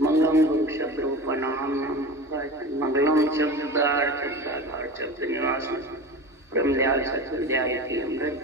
मंगलम गुरु शब्द रूपनाम मंगलम शब्दार शब्दाधार शब्द निवास ब्रह्मदयाल सत्यदयाल की अमृत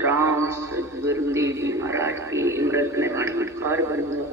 राम सतगुरुदेव जी महाराज की अमृत में मणिकार बन गया।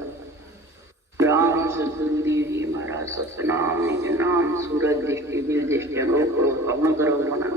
राम सतगुरुदेव जी महाराज सतनाम निज नाम सूरत दृष्टि दिल दृष्टि रोको पवन करो मना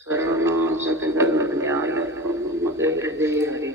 सर्वनाम सतगुरु दयाल मगे हृदय हरि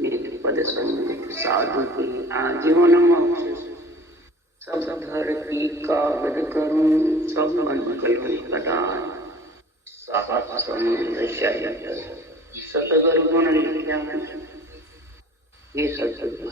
नित्य पद संग साधु की आजीवन मोक्ष सब धरती का वध करूं सब मन कलु कटान साहस समुद्र शयन सतगुरु गुण लिखा ये सतगुरु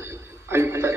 अंतर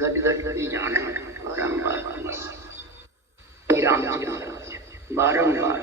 गद गद की जाने बारंबार राम जी बारंबार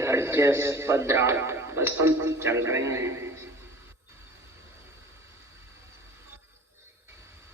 हरजस पदरात बसंत चल रहे हैं।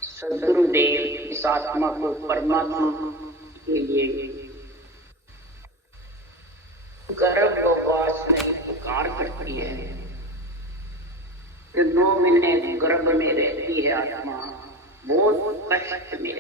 सदगुरुदेव इस आत्मा को परमात्मा के लिए गर्भवास में पुकार करती है। 9 महीने गर्भ में रहती है आत्मा, बहुत कष्ट में,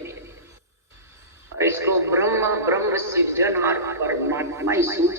और इसको ब्रह्म ब्रह्म सृजनहार परमात्मा ही सूझ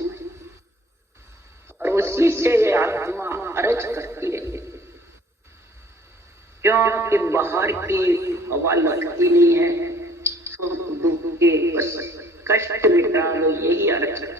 और उसी से ये आत्मा अर्ज करती रहती है। क्योंकि बाहर की हवा लगती नहीं है, सुख दुख के कष्ट मिटा लो, यही अर्ज है।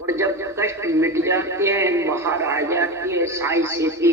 और जब कष्ट मिट जाते हैं, बाहर आ जाती है साई स्थिति,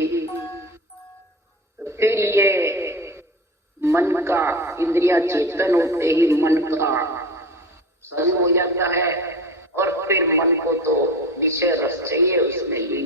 तो फिर ये मन का इंद्रिया चेतन होते ही मन का संग हो जाता है, और फिर मन को तो विषय रस चाहिए, उसमें ही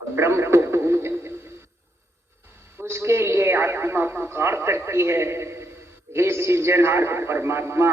ब्रह्म को भूल जाते। उसके लिए आत्मा पुकार करती है, हे सृजनहार परमात्मा,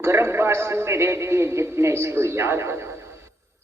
गर्भवास में रहती है जितने इसको याद हो,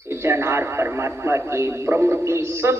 सृजनहार परमात्मा की ब्रह्म की सब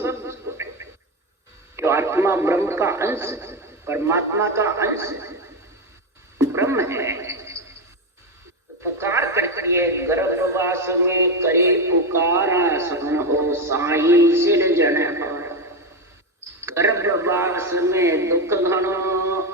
जो आत्मा ब्रह्म का अंश, परमात्मा का अंश ब्रह्म है। पुकार करती है, गर्भवास में करे पुकारा सुन हो साई सिरजनहार। गर्भवास में दुख घणो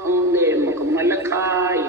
ऊंदे मुखमल खाई,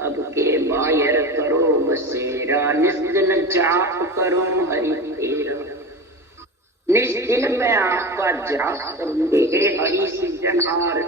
अब के बायर करो बसेरा, निज दिन जाप करो हरि तेरा। निज दिन में आपका जाप करूंगी, हे हरि सृजनहार,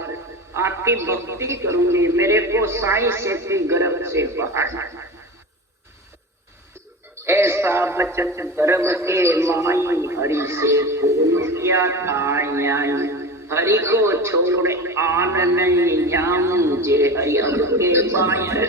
आपकी भक्ति करूंगी, मेरे को साई से गर्भ से बाहर। ऐसा बचत गर्भ के माई, हरि से फूल किया आई, हरि को छोड़ आन नहीं जाऊं, जे हरि अब के बायर।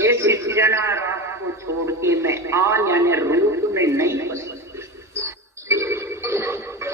ये सृजनहार आपको छोड़ के मैं आन यानी रूप में नहीं बस सकती।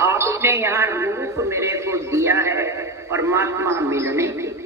आपने यहाँ रूप मेरे को दिया है परमात्मा मिलने के लिए।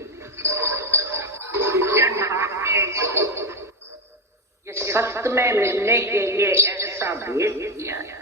सत्य में मिलने के लिए ऐसा भेद दिया है।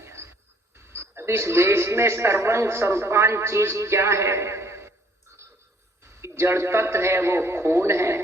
अब इस देश में सर्वंग संपान चीज क्या है? जड़ तत्व है वो खून है,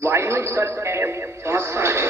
वायु तत्व है वो श्वासा है।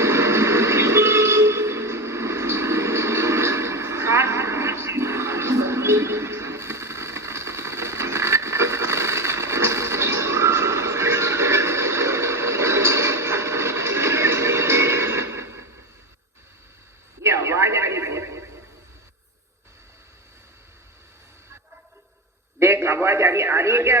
देख आवाज आ रही है क्या?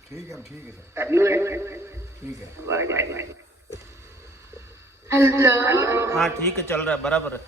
ठीक है सर, ठीक है आवाज आ रही है। हेलो। हाँ ठीक है, चल रहा है बराबर है।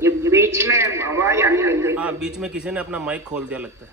ये बीच में आवाज आने लगी। हाँ बीच में किसी ने अपना माइक खोल दिया लगता है।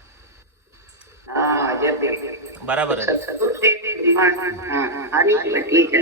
हाँ जब बराबर है। ठीक है।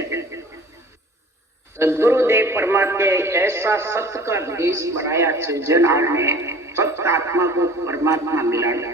सदगुरुदेव परमात्मा ऐसा सत्य का देश बनाया सृजनहार ने, सत्य आत्मा को परमात्मा मिलाया।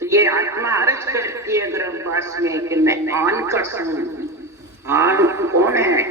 तो ये आत्मा अर्ज करती है गर्भवास में कि मैं आन का संग। आन कौन है?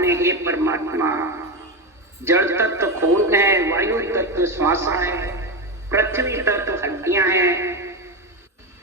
में हे परमात्मा जल तत्व खून है, वायु तत्व श्वास है, पृथ्वी तत्व हड्डियां हैं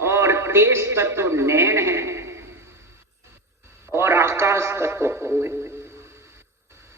और तेज तत्व नैन है और आकाश तत्व है।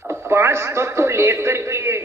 अब 5 तत्व लेकर के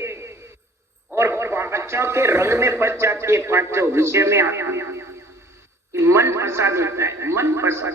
और पांचों के रंग में फंस जाती है, पांचों विषय में आती है, मन फंसा देता है, मन फंसा।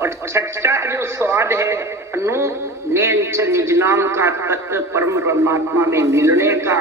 और छठा जो स्वाद है अनूप नेंच निज नाम का तत्व परम परमात्मा में मिलने का,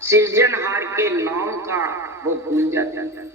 सृजनहार के नाम का, वो भूल जाता है।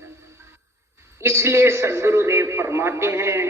इसलिए सदगुरुदेव फरमाते हैं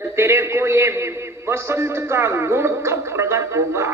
कि तेरे को ये वसंत का गुण कब प्रकट होगा।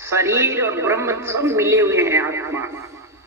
शरीर और ब्रह्म सब मिले हुए हैं, आत्मा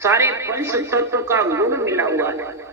सारे पंच तत्व का गुण मिला हुआ है।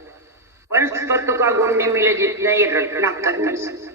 पंच तत्व का गुण नहीं मिले जितने ये रचना कर नहीं सकते,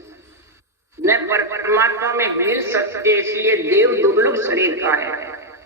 न परमात्मा में मिल सकते। इसलिए देव दुर्लभ शरीर का है,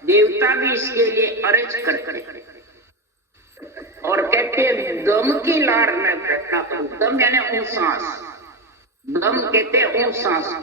देवता भी इसके लिए अर्ज करते और कहते हैं दम की लार में रचना करूं। दम यानी ऊंसास, दम कहते हैं ऊंसास।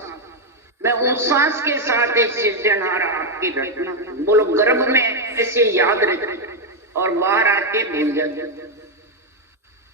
मैं ऊंसास के साथ एक सृजनहार आपकी रचना, बोलो गर्भ में ऐसे याद रखते और बाहर आके भूल जाते।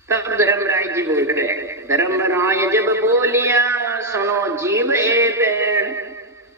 तब धर्मराय जी बोल रहे हैं, धर्मराय जब बोलिया सुनो जीव ए बैण,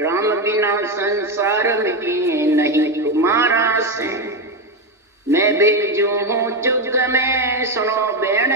राम बिना संसार में नहीं तुम्हारा से। मैं भेजू हूँ जुग में सुनो बैण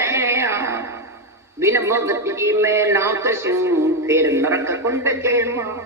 बिन भक्ति में ना कसूं फिर नरक कुंड के मां।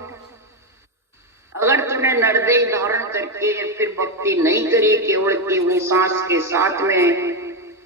अगर तुमने नरदेह धारण करके फिर भक्ति नहीं करी केवल की सांस के साथ में,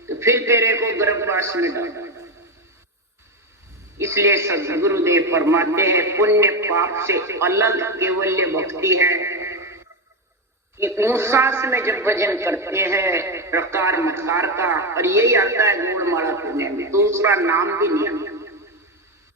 तो फिर तेरे को गर्भवास में डाला। इसलिए सदगुरुदेव फरमाते हैं पुण्य पाप से अलग केवल्य भक्ति है कि ऊंसास में जब भजन करते हैं प्रकार मकार का, और यही आता है गौड़माला पुण्य में, दूसरा नाम भी नहीं आता।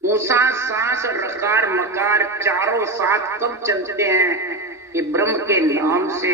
ऊंसास सांस और रकार मकार चारों साथ कब चलते हैं कि ब्रह्म के नाम से।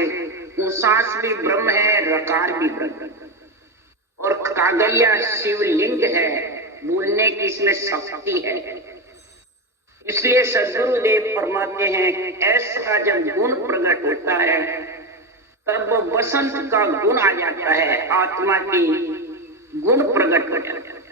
ऊंसास भी ब्रह्म है, रकार भी ब्रह्म है और कागलिया शिवलिंग है, बोलने की इसमें शक्ति है। इसलिए सदगुरुदेव फरमाते हैं ऐसा जब गुण प्रकट होता है तब वो बसंत का गुण आ जाता है, आत्मा की गुण प्रकट हो जाता है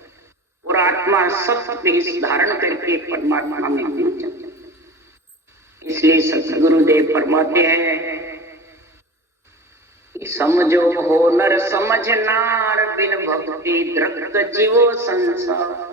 और आत्मा सत्य धारण करके परमात्मा में मिल जाता है। इसलिए सदगुरुदेव फरमाते हैं समझो हो नर समझनार बिन भक्ति दृक्त जीवो संसार।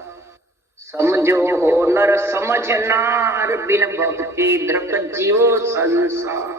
समझो हो नर समझनार बिन भक्ति दृक्त जीवो संसार।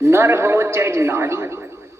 नर हो चाहे नारी,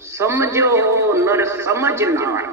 समझो हो नर समझनार।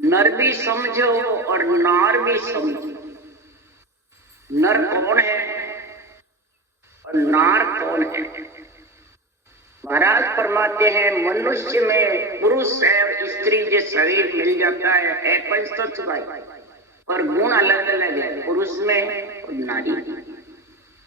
नर भी समझो और नार भी समझो। नर कौन है और नार कौन है। महाराज फरमाते हैं मनुष्य में पुरुष है और स्त्री जो शरीर मिल जाता है पंचतत्व का, पर गुण अलग अलग है पुरुष में और नारी में।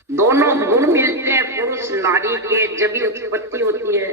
दोनों गुण मिलते हैं पुरुष नारी के जब भी उत्पत्ति होती है।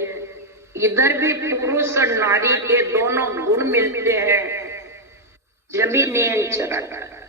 इधर भी पुरुष और नारी के दोनों गुण मिलते हैं जब भी नैन चढ़ाता है।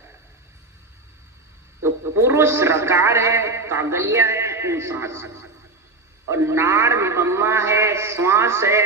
तो पुरुष रकार है, कागलिया है, ऊंसास और नार मम्मा है, श्वास है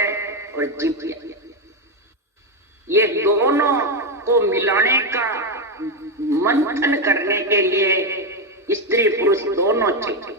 और जिभ्या। ये दोनों को मिलाने का मंथन करने के लिए स्त्री पुरुष दोनों चाहिए।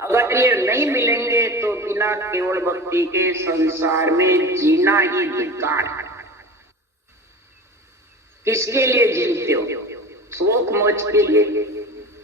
अगर ये नहीं मिलेंगे तो बिना केवल भक्ति के संसार में जीना ही बेकार है। किसके लिए जीते हो? शोक मोच के लिए,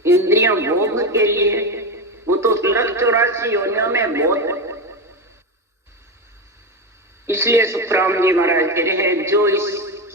इंद्रियों भोग के लिए? वो तो 84 योनियों में बहुत है। इसलिए सुखराम जी महाराज कह रहे हैं जो इस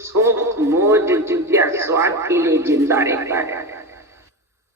शोक मोज जिज्ञा स्वाद के लिए जिंदा रहता है,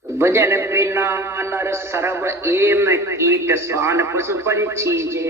भजन बिना नर सर्व एम कीट स्वान पशु पंछी जे।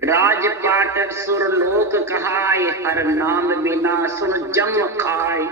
राजपाट सुर लोक कहाय हर नाम बिना सुन जम खाए।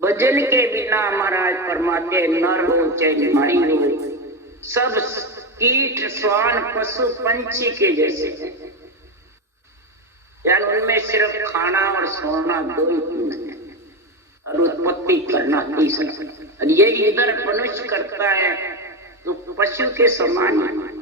भजन के बिना महाराज फरमाते नर हो चाहे नारी हो, सब कीट स्वान पशु पंछी के जैसे हैं। यानी उनमें सिर्फ खाना और सोना दो ही गुण है। और उत्पत्ति करना तीसरा। और ये इधर मनुष्य करता है तो पशु के समान है।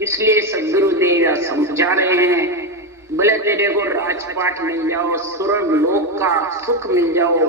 इसलिए सदगुरुदेव समझा रहे हैं, भले तेरे को राजपाट मिल जाओ, स्वर्ग लोक का सुख मिल जाओ,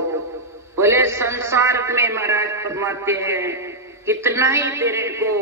भले संसार में महाराज फरमाते हैं कितना ही तेरे को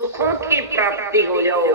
सुखों की प्राप्ति हो जाओ,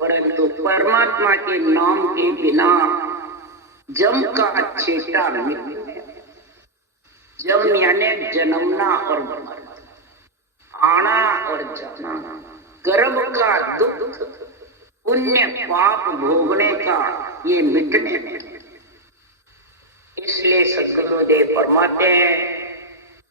परंतु परमात्मा के नाम के बिना जम का छेटा मृत्यु है। जम यानी जन्मना और मरना, आना और जाना, गर्भ का दुख, पुण्य पाप भोगने का ये मिटने में। इसलिए सद्गुरुदेव फरमाते हैं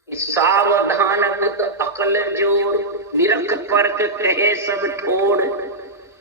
सावधान बुद्ध अकल जोर, विरख परख कहे सब ठोर,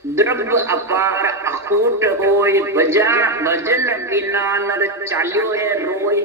द्रव्य अपार अखूट होय, भजन बिना नर चाल्यो है रोय।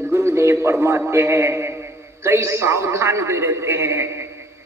गुरुदेव फरमाते हैं कई सावधान भी रहते हैं,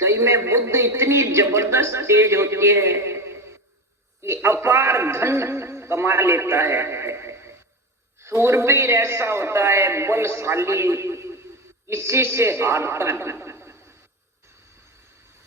कई में बुद्ध इतनी जबरदस्त तेज होती है कि अपार धन कमा लेता है। सूरबीर ऐसा होता है बलशाली, इसी से हारता नहीं,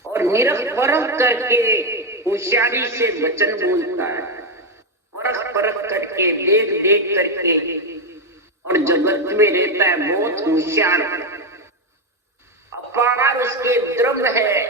और निरख परख करके होशियारी से वचन बोलता है, परख परख करके देख देख करके, और जगत में रहता है बहुत होशियार। अपार उसके द्रव्य है,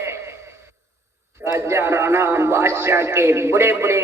राजा राणा बादशाह के बड़े बड़े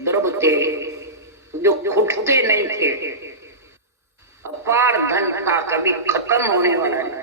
द्रव्य थे जो खुटते नहीं थे। अपार धन था, कभी खत्म होने वाला नहीं,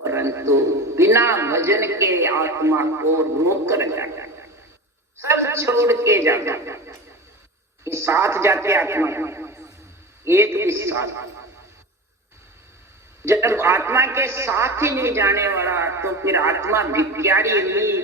परंतु बिना भजन के आत्मा को रोक कर जाता, सब छोड़ के जाता, साथ जाते आत्मा एक भी साथ। जब आत्मा के साथ ही नहीं जाने वाला तो फिर आत्मा भिखारी हुई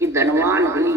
कि धनवान हुई?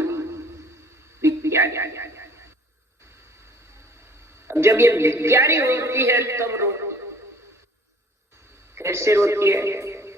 भिखारी। जब ये भिखारी होती है तब रोती, कैसे रोती है?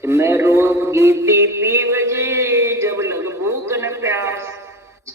मैं रोगी पीवजी, जब लग भूख न प्यास,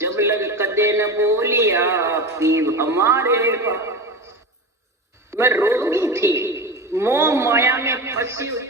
जब लग कदे न बोलिया पीव हमारे पास। मैं रोगी थी, मोह माया में फंसी हुई,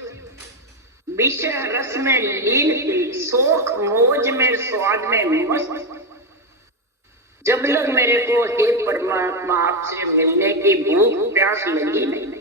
विषय रस में लीन थी, शोक मौज में स्वाद में मस्त। जब लग मेरे को हे परमात्मा आपसे मिलने की भूख प्यास लगी नहीं।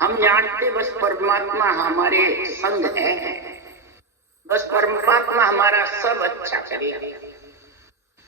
हम जानते बस परमात्मा हमारे संग है, बस परमात्मा हमारा सब अच्छा करेगा,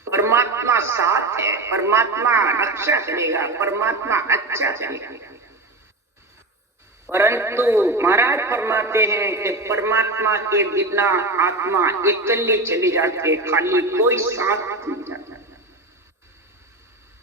परमात्मा साथ है, परमात्मा रक्षा करेगा, परमात्मा अच्छा करेगा। परंतु महाराज फरमाते हैं कि परमात्मा के बिना आत्मा अकेली चली जाती है, खाली कोई साथ नहीं जाता।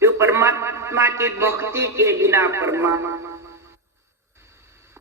जो परमात्मा की भक्ति के बिना परमात्मा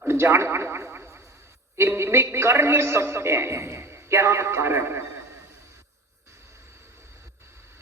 और जान फिर भी कर नहीं सकते हैं। क्या कारण है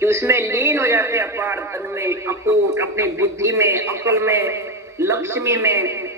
कि उसमें लीन हो जाते हैं, अपार धन में, अकूट अपनी बुद्धि में, अकल में, लक्ष्मी में,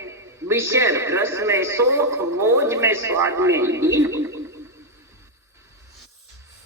विषय रस में, शोक मौज में, स्वाद में लीन हो।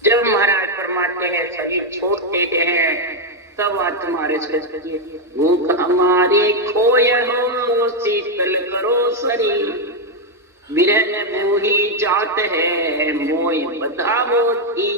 जब महाराज फरमाते हैं शरीर छोड़ देते हैं तब आत्मा भूख हमारी खोय हो, शीतल करो शरीर, विरह बूही जात है मोय बधावो थी।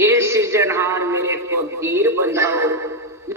हे सृजनहार मेरे को तीर बंधाओ,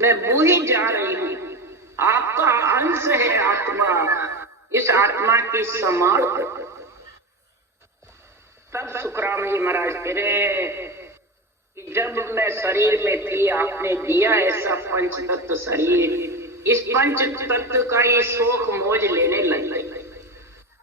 मैं बूही जा रही हूँ, आपका अंश है आत्मा, इस आत्मा की संभाल। तब सुखराम जी महाराज कह रहे कि जब मैं शरीर में थी आपने दिया ऐसा पंच तत्व शरीर, इस पंच तत्व का ये शोक मौज लेने लग गई।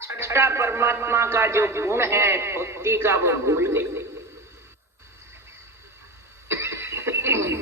छठा परमात्मा का जो गुण है भक्ति का वो भूल गई।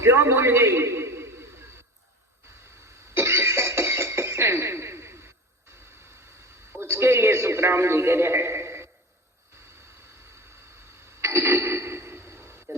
क्यों भूल गई? उसके लिए सुखराम जी कह रहे हैं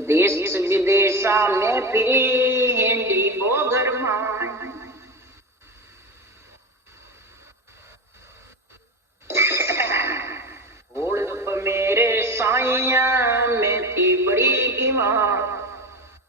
देश विदेशा में फिरी हिंदी वो घर मान, मेरे साइया में थी बड़ी गिमा,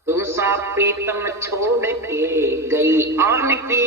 तुम सा प्रीतम छोड़ के गई जानकी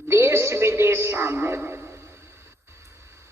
देश विदेश सामने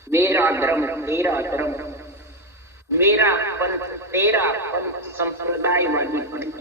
मेरा धर्म तेरा धर्म, मेरा पंथ तेरा पंथ, संप्रदायवादी पंथ,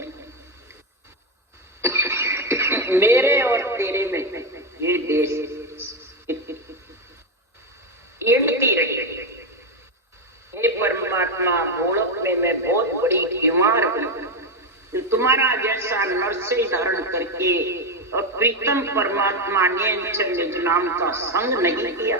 मेरे और तेरे में ये देश एड़ती रही। हे परमात्मा, भोलक में मैं बहुत बड़ी बीमार हूँ। तुम्हारा जैसा नरसे धारण करके और प्रीतम परमात्मा ने निज नाम का संग नहीं किया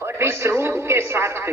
और इस रूप के साथ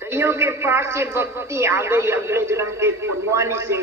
कईयों के पास ये भक्ति आ गई अगले जन्म के पुण्यवानी से,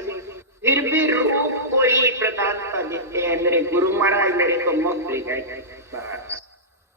फिर भी रूप को ही प्रधानता देते हैं। मेरे गुरु महाराज मेरे को मुक्त ले जाए,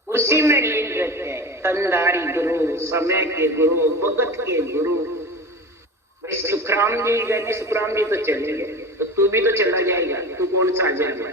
उसी में लीन रहते हैं। तंदारी गुरु, समय के गुरु, भगत के गुरु। सुखराम जी गए, सुखराम जी तो चले गए, तो तू भी तो चला जाएगा, तू कौन सा जाएगा?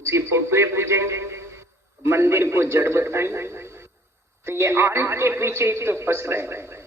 उसकी फोटो पूजेंगे, मंदिर को जड़ बताएंगे, तो ये आन के पीछे तो फंस रहे हैं।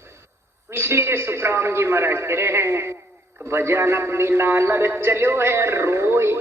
इसलिए सुखराम जी महाराज कह रहे हैं, भजन बिना नर चलो है रोए,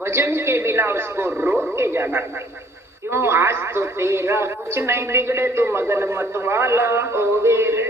भजन के बिना उसको रोक के जाना। क्यों? आज तो तेरा कुछ नहीं बिगड़े, तो मगन मत वाला होवे रे।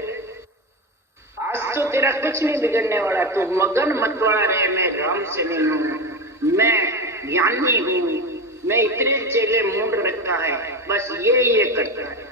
आज तो तेरा कुछ नहीं बिगड़ने वाला, तो मगन मत वाला रहे। मैं राम से नहीं हूँ, मैं ज्ञानी हूँ, मैं इतने चेले मूड रखा है, बस ये करता है।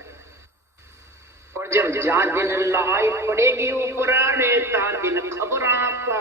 और जब जा दिन लाई पड़ेगी उपराणे, ता दिन खबर आपका।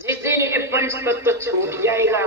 जिस दिन ये पंच तत्व तो छूट जाएगा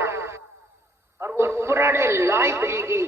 और उपराणे लाई पड़ेगी,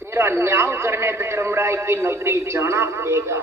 तेरा न्याय करने धर्मराय की नगरी जाना पड़ेगा,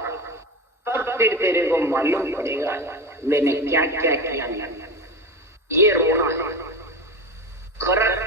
तब फिर तेरे को मालूम पड़ेगा मैंने क्या क्या किया। ये रोना है। खरत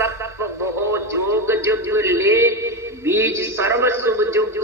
तप बहु जोग जुग ले, बीज सर्व शुभ जुग,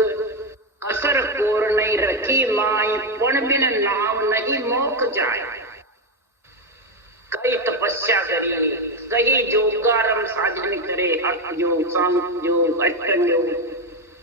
असर कोर नहीं रखी माई, पण बिन नाम नहीं मोख जाए। कई तपस्या करी, कई जोगारम साधन करे, योग सांग योग अष्टंग योग,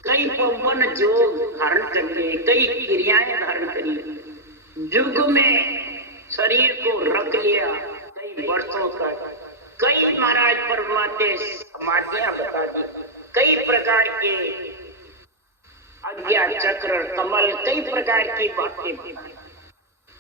कई पवन योग धारण करके, कई क्रियाएं धारण करी, युग में शरीर को रख लिया कई वर्षों तक। कई महाराज परमात्मा समाधियां बता दी, कई प्रकार के अज्ञा चक्र कमल, कई प्रकार की बातें बताई,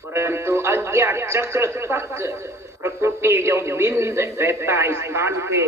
परंतु अज्ञा चक्र तक प्रकृति जो बिंद रहता है स्थान पे,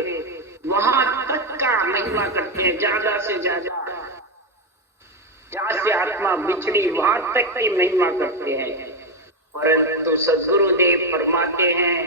वहां तक का महिमा करते हैं ज्यादा से ज्यादा। जहां से आत्मा बिछड़ी वहां तक की महिमा करते हैं। परंतु सदगुरुदेव फरमाते हैं,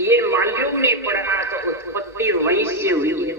ये मालूम नहीं पड़ा तो उत्पत्ति वहीं से हुई।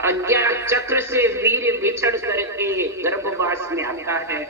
अज्ञान चक्र से वीर बिछड़ करके गर्भवास में आता है,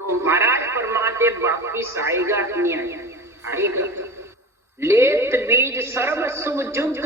तो महाराज फरमाते वापिस आएगा नहीं आएगा। लेत बीज सर्व शुभ जुग,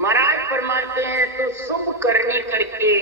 महाराज फरमाते हैं तो शुभ करने करके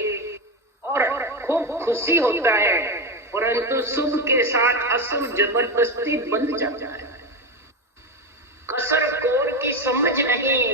और खूब खुशी होता है, परंतु शुभ के साथ अशुभ जबरदस्ती बन जाता है। कसर कोर की समझ नहीं,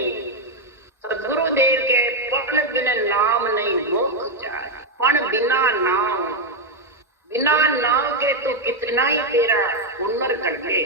सदगुरुदेव के पण बिना नाम नहीं मोख जाए। पण बिना नाम के तो कितना ही तेरा हुनर कर दे।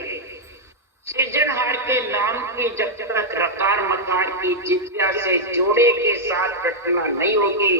सृजनहार के नाम की जब तक रकार मकार की जिज्ञा से जोड़े के साथ रटना नहीं होगी,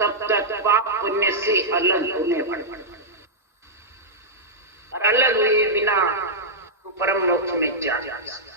तब तक पाप पुण्य से अलग होने पड़े। और अलग हुए बिना तो परम मोक्ष में जा सकता।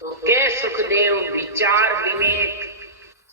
तो के सुखदेव विचार विवेक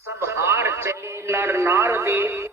सब हार चले, नर नार दे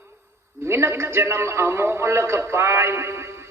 मिनक जन्म अमोलक पाए,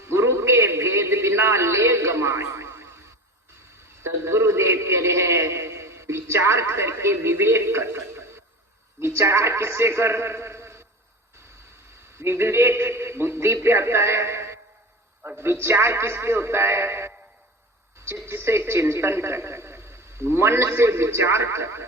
गुरु के भेद बिना ले गमाए। सदगुरुदेव कह रहे हैं, विचार करके विवेक कर। विचार किससे कर? विवेक बुद्धि पे आता है, और विचार किससे होता है? चित्त से चिंतन कर, मन से विचार कर,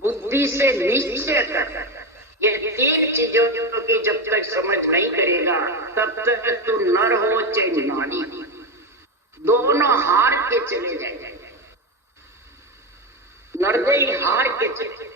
बुद्धि से निश्चय कर। ये तीन चीजों की जब तक समझ नहीं करेगा, तब तक तू नर हो चाहे नारी, दोनों हार के चले जाएंगे। नरदई हार के चले।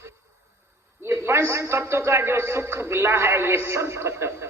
ये पंच तत्व का जो सुख मिला है, ये सब खत्म,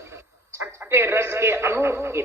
छठे रस के अनूप के।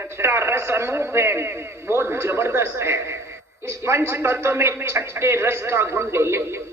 छठा रस अनूप है, बहुत जबरदस्त है। इस पंच तत्व में छठे रस का गुण ले ले।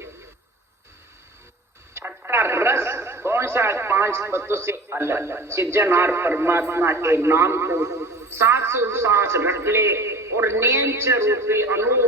छठा रस कौन सा? पांच तत्व से अलग सृजनहार परमात्मा के नाम को सांसों सांस रख ले और नियंच रूपी अनूप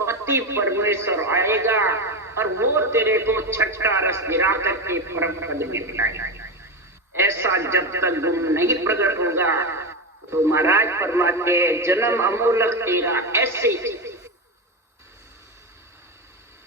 पति परमेश्वर आएगा और वो तेरे को छठा रस गिरा करके परम पद में मिलाएगा। ऐसा जब तक गुण नहीं प्रकट होगा तो महाराज परमात्मा जन्म अमोलक तेरा ऐसे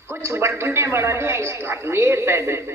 कुछ बटने वाला नहीं है, इसका रेत है।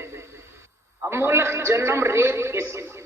अमोलक जन्म रेत के समान,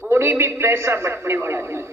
कोई भी पैसा बटने वाला नहीं।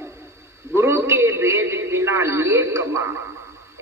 गुरु के भेद बिना ले कमा,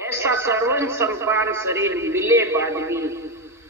ऐसा सर्वन संपान शरीर मिले बाद भी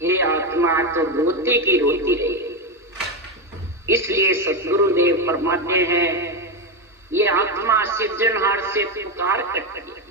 ये आत्मा तो रोती की रोती रही। इसलिए सतगुरुदेव फरमाते हैं ये आत्मा सृजनहार से पुकार करती है।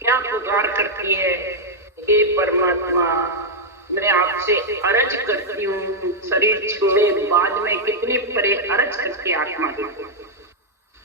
क्या पुकार करती है? हे परमात्मा, मैं आपसे अर्ज करती हूँ, शरीर छोड़े बाद में कितनी परे अर्ज करके आत्मा देती है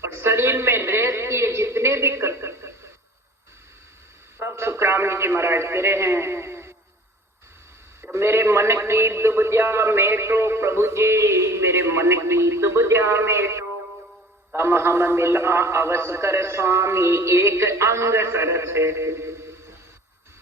और शरीर में रहती है जितने भी कर सब सुखराम जी महाराज कह रहे हैं मेरे मन की दुबदिया मेटो प्रभु जी, मेरे मन की दुबदिया मेटो, तम हम मिला अवसर स्वामी एक अंग सरस।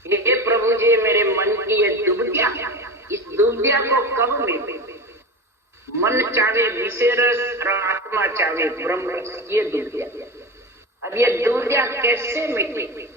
ये प्रभु जी मेरे मन की ये दुबदिया, इस दुबदिया को कब मिले? मन चाहे विषय रस और आत्मा चाहे ब्रह्म रस, ये दुबदिया। अब ये दुबदिया कैसे मिटे?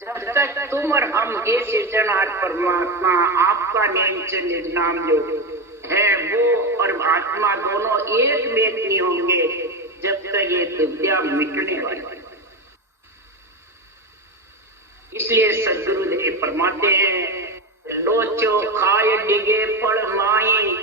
जब तक तुम और हम ये सृजनहार परमात्मा आपका नाम जो है वो और आत्मा दोनों एक में नहीं होंगे, जब तक ये दुबदिया मिटने वाली। इसलिए सदगुरुदेव फरमाते हैं लोचो खाए डिगे पड़ माई,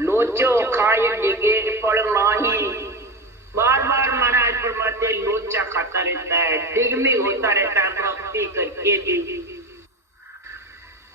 लोचो खाए डिगे पड़ माही। बार बार महाराज फरमाते लोचा खाता रहता है, डिगमी होता रहता है भक्ति करके भी,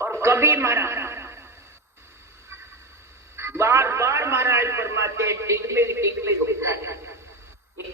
और कभी महाराज बार बार महाराज फरमाते डिगमी होता है।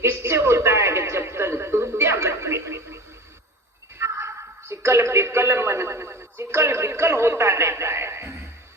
इससे होता है कि जब तक दुबदिया घटने सिकल विकल मन सिकल विकल होता रहता है,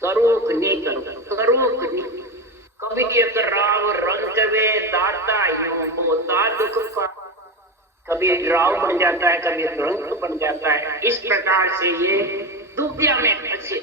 करूक नहीं करूक नहीं। कभी एक राव रंग वे दाता यूं होता दुख पा, कभी राव बन जाता है, कभी रंग बन जाता है। इस प्रकार से ये दुबदिया में फंसे।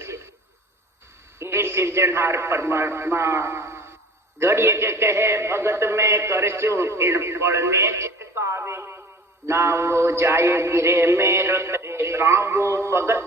ये सृजनहार परमात्मा घड़ी कहते हैं भगत में करचू इन पड़ में चितकावे, ना वो जाए गिरे में रतरे राम वो भगत।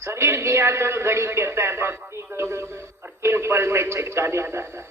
शरीर दिया तो घड़ी कहता है भक्ति करो और 3 पल में चिटका देता है।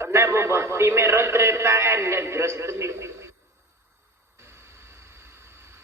न वो भक्ति में रत रहता है न ग्रस्त में।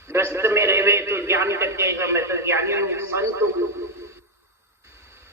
ग्रस्त में रहे तो ज्ञान करके मैं तो ज्ञानी हूँ, संत हूँ,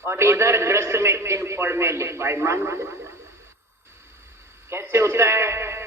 और इधर ग्रस्त में 3 पल में लिपायमान। कैसे होता है?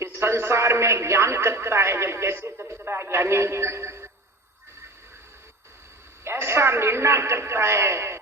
इस संसार में ज्ञान करता है जब कैसे करता है ज्ञानी? ऐसा निर्णय करता है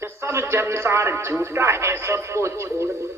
कि सब संसार झूठा है, सबको छोड़ दो,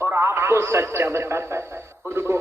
और आपको सच्चा बताता है खुद को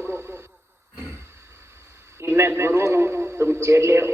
कि मैं गुरु हूं, तुम चेले हो।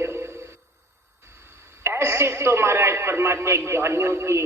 ऐसे तो महाराज परमात्मा ज्ञानियों की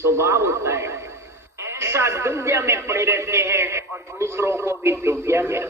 स्वभाव होता है। ऐसा दुबदिया में पड़े रहते हैं और दूसरों को भी दुबदिया में।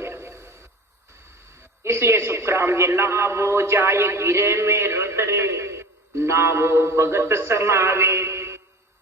इसलिए सुखराम जी ना वो जाए गिरे में रुद्रे, ना वो भगत समावे।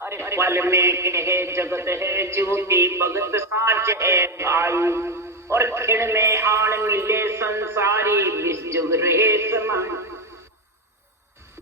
अरे पल में कहे जगत है ज्योति, भगत साच है भाई, और खिण में आन मिले संसारी, विष जुग रहे समान।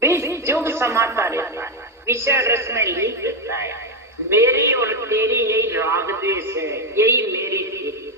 विष जुग समाता रहता है, विषय रस में लीन रहता है। मेरी और तेरी यही राग देश है, यही मेरी थी,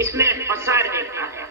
इसमें फंसा रहता है।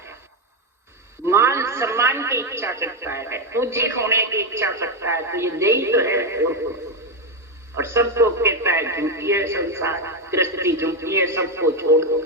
मान सम्मान की इच्छा करता है, पूजित होने की इच्छा करता है, तो ये नहीं तो है। और सबको कहता है झूठी है संसार, दृष्टि झूठी है, सबको छोड़ दो।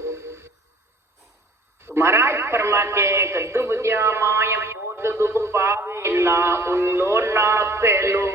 तो महाराज फरमाते हैं कि दुबदिया माय बहुत दुख पावे, ना उल्लो ना पहलो,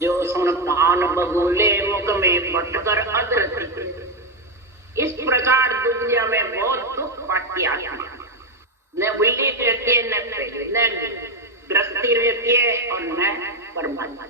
जो सुन पान बगुले मुख में पटकर अदरती। इस प्रकार दुनिया में बहुत दुख पाती आत्मा, न उल्ली रहती है, न पहले, न दृष्टि रहती है और न परमात्मा।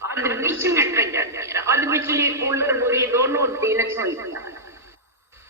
अध बीच में कट जाती है, अध बिचली कूलर बुरी दोनों दिन सुनता है।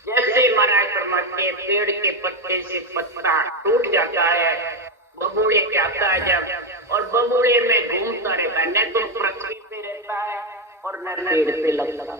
जैसे महाराज परमात्मा पेड़ के पत्ते से पत्ता टूट जाता है, बबूले पे आता है जब, और बबूले में घूमता रहता है, न तो पृथ्वी पे रहता है और न पेड़ पे लगता है,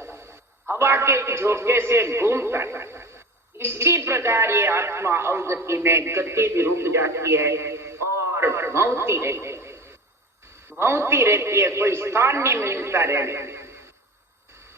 हवा के झोंके से घूमता है। इसी प्रकार ये आत्मा अवगति में गति भी रुक जाती है और भौंती रहती है, कोई स्थान नहीं मिलता रहने।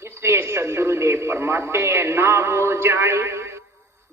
इसलिए सदगुरुदेव फरमाते हैं, ना वो जाए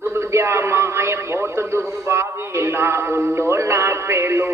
दुबद्या माय बहुत दुख पावे, ना उल्लो ना पेलो,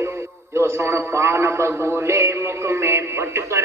जो सुन पान बगुले मुख में पटकर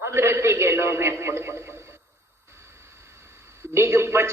अदरती गेलो में पटकर दिग्पच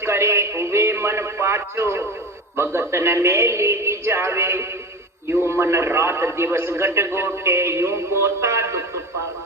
करे हुए मन पाछो, भगत न मेली जावे, यूं मन रात दिवस घट गोटे, यूं गोता दुख पावे।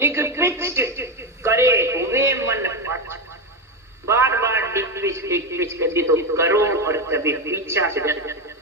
दिग्पिच करे हुए मन पाछो, बार बार दिग्पिच कभी तो करो और कभी पीछा से जाता।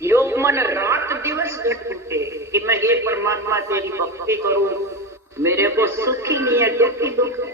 योग मन रात दिवस घट उठे कि मैं ये परमात्मा तेरी भक्ति करूं, मेरे को सुख ही नहीं है, दुख ही दुख है,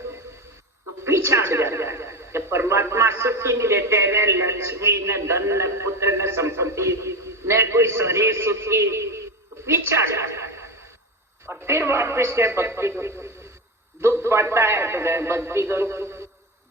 तो पीछा हट जाता है। जब परमात्मा सुख ही नहीं देते, न लक्ष्मी, न धन, न पुत्र, न संपत्ति, न कोई शरीर सुखी, तो पीछा हट जाता है। और फिर वापस क्या भक्ति करो, दुख पाता है तो मैं भक्ति करूं,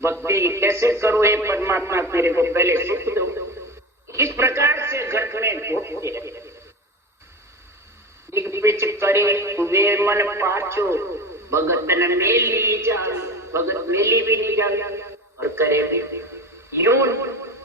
भक्ति कैसे करूं, हे परमात्मा तेरे को पहले सुख दो। इस प्रकार से घर में घूमते रहे। दिग्विच करे हुए मन पाछो, भगत न मेली जावे, भगत मेली भी नहीं जावे और करे भी। यूं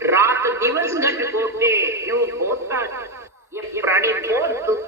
रात दिवस घट गोटे, यूं होता ये प्राणी बहुत दुख।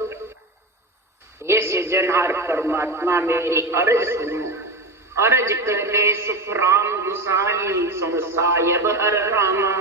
ये सृजनहार परमात्मा मेरी अर्ज सुनो, अर्ज करे सुख राम गुसाई, सुन सायब हर रामा,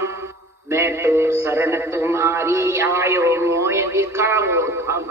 मैं तो शरण तुम्हारी आयो, मोय दिखाओ हम।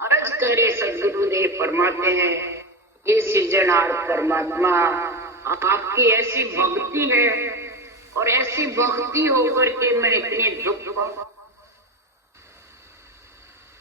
अर्ज करे सदगुरुदेव फरमाते हैं, ये सृजनहार परमात्मा आपकी ऐसी भक्ति है और ऐसी भक्ति होकर के मैं इतनी दुख पाऊं।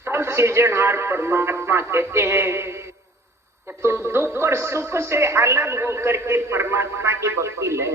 तब सृजनहार परमात्मा कहते हैं कि तू दुख और सुख से अलग होकर के परमात्मा की भक्ति ले।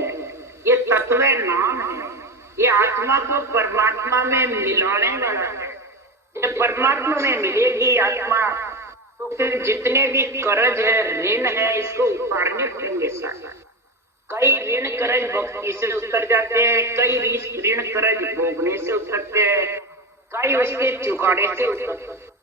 ये तत्व नाम है, ये आत्मा को परमात्मा में मिलाने वाला है। जब परमात्मा में मिलेगी आत्मा, तो फिर जितने भी कर्ज है, ऋण है, इसको उतारने पड़ेंगे सारा। कई ऋण कर्ज भक्ति से उतर जाते हैं, कई ऋण कर्ज भोगने से उतरते हैं, कई उसके चुकाने से उतरते हैं।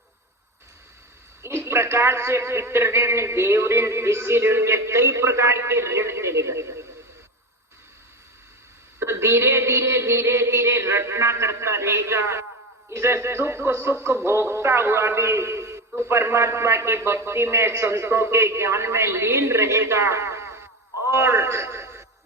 इस प्रकार से पितृ ऋण, देव ऋण, ऋषि ऋण, ये कई प्रकार के ऋण चले गए। तो धीरे धीरे रटना करता रहेगा। इधर सुख भोगता हुआ भी तू परमात्मा की भक्ति में, संतों के ज्ञान में लीन रहेगा और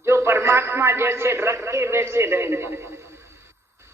जो परमात्मा जैसे रखे वैसे रहेगा।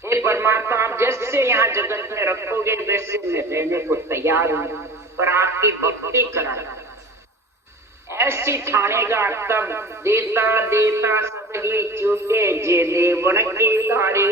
हे परमात्मा, आप जैसे यहाँ जगत में रखोगे वैसे मैं रहने को तैयार हूँ, पर आपकी भक्ति करा ऐसी ठानेगा, तब देता सभी चूके जे देवन की धारे,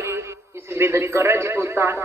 इस विध करज उतार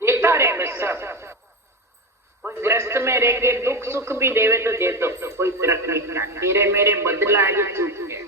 देता रहे। बस सब कोई ग्रस्त में रह के दुख सुख भी देवे तो दे दो, कोई तरफ नहीं, तेरे मेरे बदला है चूक गए।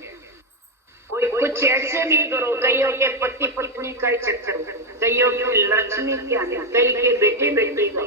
कोई कुछ ऐसे नहीं करो, कईयों के पति पत्नी का चक्कर, कईयों की लक्ष्मी क्या, कई के बेटे बेटी का,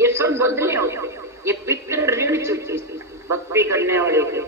ये सब बदले होते। ये पितृ ऋण चुकी भक्ति करने वाले के।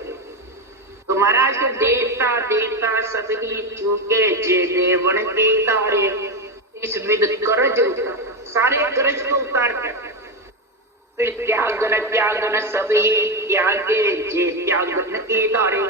तो महाराज को देता सभी चूके जे देवन के तारे, इस विध करज सारे करज को उतारते। फिर त्यागन सभी त्यागे जे त्यागन के तारे,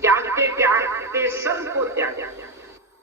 त्यागते सबको त्यागा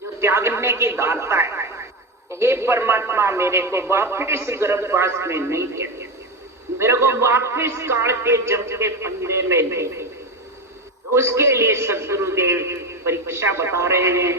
जो त्यागने की दाता है। हे परमात्मा, मेरे को वापिस गर्भवास में नहीं किया, मेरे को वापिस काल के जम के फंदे में नहीं। उसके लिए सदगुरुदेव परीक्षा बता रहे हैं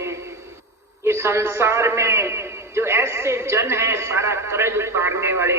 कि संसार में जो ऐसे जन है सारा कर्ज उतारने वाले,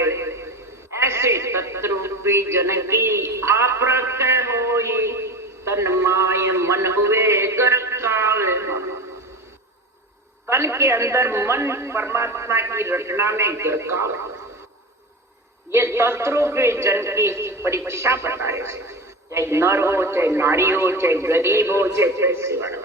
ऐसे तत्रूपी जन की आपरत होई तन माय मन हुए कर काल। तन के अंदर मन परमात्मा की रचना में गिरकाव। ये तत्रूपी जन की परीक्षा बताए, चाहे नर हो, चाहे नारी हो, चाहे गरीब हो, चाहे पैसे वाला,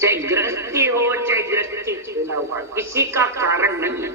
चाहे गृहस्थी हो, चाहे गृहस्थी चला हुआ, किसी का कारण नहीं है,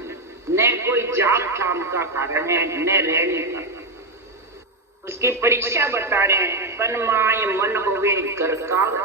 न कोई जात काम का कारण है, न रहने का। उसकी परीक्षा बता रहे हैं, तन माय मन हुए गरकाव।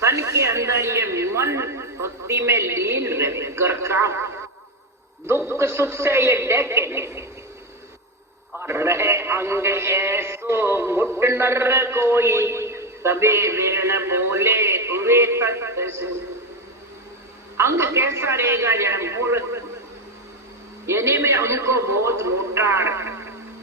तन के अंदर ये मन भक्ति में लीन रहे, गरकाव, दुख सुख से ये डेके और रहे अंग ऐसो मुठ नर कोई तबे विरण बोले हुए तक। अंग कैसा रहेगा जब मूर्त, यानी मैं उनको बहुत मोटा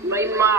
महिमा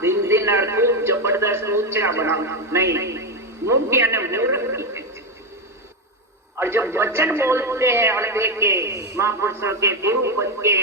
दिन दिन खूब जबरदस्त ऊंचा बना नहीं, मुख यानी मूर्त। और जब वचन बोलते हैं अड़बे के महापुरुषों के गुरु पद के,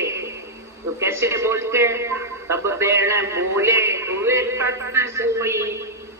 तो कैसे बोलते हैं, तब बेण बोले हुए तक सोई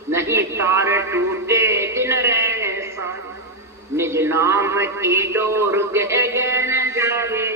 नहीं तार टूटे दिन रहने साथ। निज नाम की डोर गहन जावे,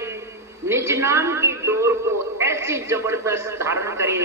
निज नाम की डोर को ऐसी जबरदस्त धारण करे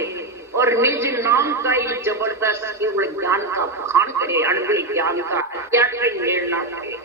और निज नाम का ही जबरदस्त केवल ज्ञान का बखान करे, अणुल ज्ञान का क्या निर्णय करे।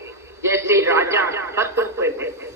जैसे राजा तख्त पे बैठे,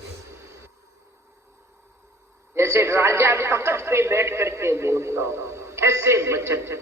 जैसे राजा तख्त पे बैठ करके बोलता हो, ऐसे वचन।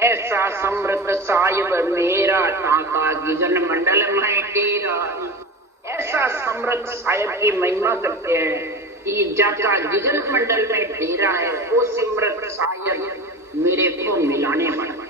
ऐसा समृद्ध साहिब मेरा ताका गिगन मंडल में तेरा। ऐसा समृद्ध साहिब की महिमा करते हैं कि जाका गिगन मंडल में डेरा है, वो समृद्ध साहिब मेरे को मिलाने वाला,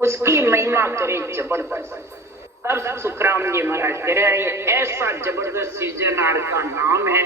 उसकी महिमा करे जबरदस्त। तब सुखराम जी महाराज कह रहे हैं, ऐसा जबरदस्त सृजनहार का नाम है,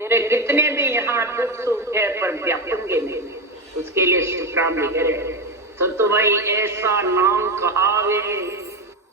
तेरे कितने भी यहाँ दुख सुख है पर व्यापेंगे नहीं। उसके लिए सुखराम जी कह रहे हैं, तो भाई ऐसा नाम कहावे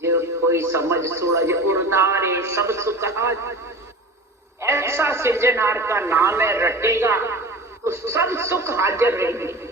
जो कोई समझ सूरज उर्धारे सब सुख आज। ऐसा सृजनहार का नाम है, रटेगा तो सब सुख हाजिर रहेंगे।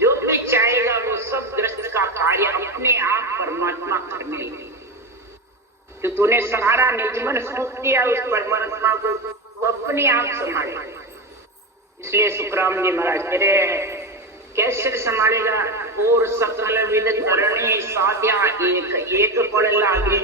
जो भी चाहेगा वो सब ग्रस्त का कार्य अपने आप परमात्मा करने लगे। तो तूने सारा निजमन सौंप दिया उस परमात्मा को, वो अपने आप संभालेगा। इसलिए सुखराम जी महाराज कह रहे हैं, कैसे संभालेगा, और सकल विद करणी साध्या एक एक पड़ लागे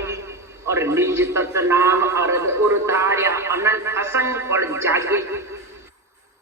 और निज तत् नाम अर्ध उर्धार्या अनंत असंग पड़ जागे।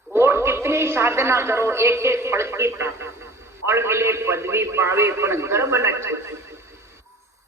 और कितनी साधना करो, एक एक पड़ की प्राप्त और मिले पदवी पावे पण गर्भ न छूटे।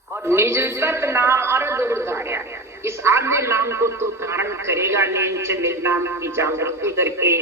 और निज तत् नाम अर्ध उर्धार्या, इस आद्य नाम को तू धारण करेगा नीच निर्नाम की जागृति करके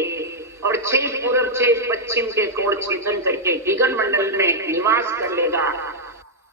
और 6 पूर्व 6 पश्चिम के कोण छेदन करके गिगन मंडल में निवास कर लेगा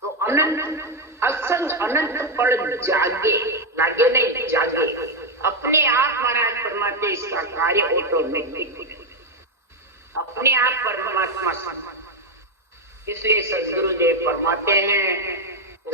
तो अनंत असंग अनंत पड़ जागे, लागे नहीं जागे, अपने आप महाराज परमात्मा इसका कार्य ऑटोमेटिक अपने आप परमात्मा। इसलिए सदगुरुदेव फरमाते हैं,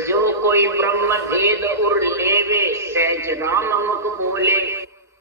जो कोई ब्रह्म भेद उर लेवे सहज राम मुख बोले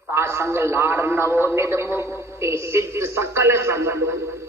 ता संग लार नवो निद मुक्ति सिद्ध सकल संग।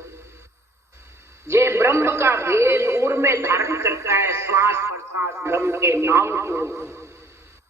जे ब्रह्म का भेद उर में धारण करता है, श्वास प्रश्वास ब्रह्म के नाम को,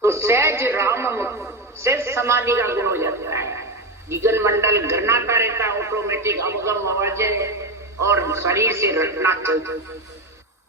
तो सहज राम मुख से समाधि का गुण हो जाता है। गिगन मंडल गरनाता रहता है, ऑटोमेटिक अवगम आवाजें और शरीर से रटना चलता है।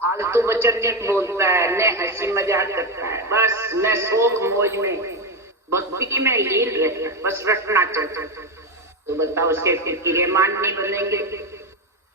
आलतू बचन नहीं बोलता है, न हंसी मजाक करता है, बस न शोक मौज में भक्ति में लीन रहता है, बस रटना चलता है। तो बताओ उसके फिर क्रियमान नहीं बनेंगे,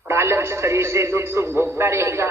प्रालब्ध शरीर से दुख सुख भोगता रहेगा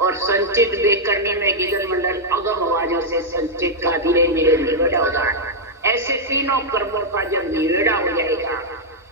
और संचित बेकरनी में गिगन मंडल अगम आवाजों से संचित का धीरे धीरे निवेड़ा होगा। ऐसे तीनों कर्मों का जब निवेड़ा हो जाएगा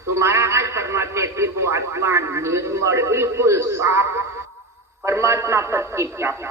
तो महाराज परमात्मा फिर वो आत्मा निर्मल बिल्कुल साफ परमात्मा पद की प्राप्त।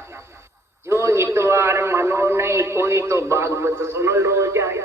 जो इतवार मानो नहीं कोई तो भागवत सुन लो जाए।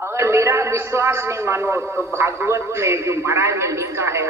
अगर मेरा विश्वास नहीं मानो तो भागवत में जो महाराज ने लिखा है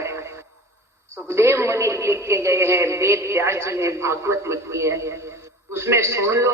सुखदेव मुनि लिख के गए हैं, वेद व्यास जी ने भागवत लिखी है, उसमें सुन लो।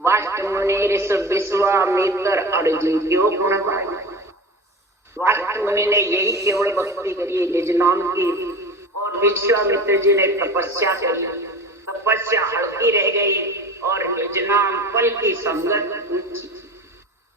वाष्ट मुनि ऋष विश्वामित्र अर्जुन क्यों गुण गाए। वाष्ट मुनि ने यही केवल भक्ति करी निज नाम की, और विश्वामित्र जी ने तपस्या करी, तपस्या हल्की रह गई और निज नाम फल की संगत ऊंची।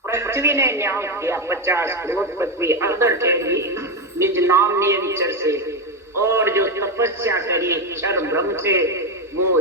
पृथ्वी ने न्याय किया 50 करोड़ पृथ्वी अंदर ठहरी निज नाम ने विचर से, और जो तपस्या करी क्षर ब्रह्म से वो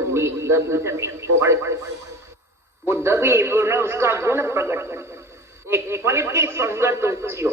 दबी उसका गुण प्रकट एक फल की संगत ऊंची हो।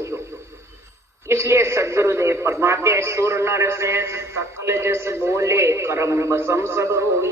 इसलिए सदगुरुदेव फरमाते सुर नर से सकल जस बोले कर्म बसम सब होगी।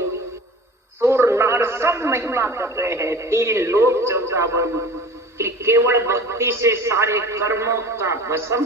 सुर नर सब महिमा कर रहे हैं, 3 लोक 14 वन कि केवल भक्ति से सारे कर्मों का भस्म।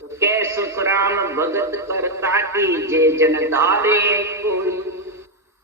तो कै सुख राम भगत करता की जे जन धारे कोई।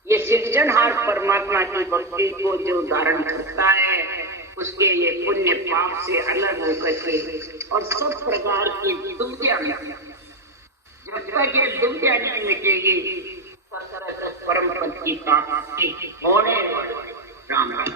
ये सिद्धजनहार परमात्मा की भक्ति को जो धारण करता है उसके ये पुण्य पाप से अलग होकर के और सब प्रकार की दुविधा में, जब तक ये दुविधा नहीं मिटेगी परम पद की प्राप्ति होने वाली। राम राम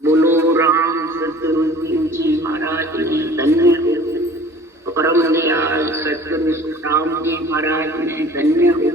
बोलो राम सतगुरु जी महाराज ने धन्य हो। परम दयाल सतगुरु राम जी महाराज ने धन्य हो।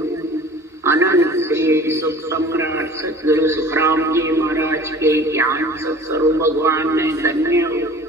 अनंत श्री सुख सम्राट सतगुरु सुखराम जी महाराज के ज्ञान सत्स्वरूप भगवान ने धन्य हो।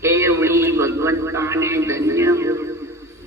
केवली भगवंता ने धन्य हो।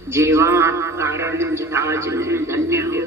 जीवा कारण जहाज ने धन्य हो।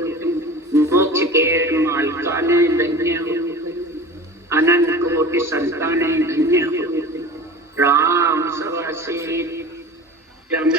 मोक्ष के मालिका ने धन्य हो। अनंत कोटि संता ने धन्य हो। राम सवा से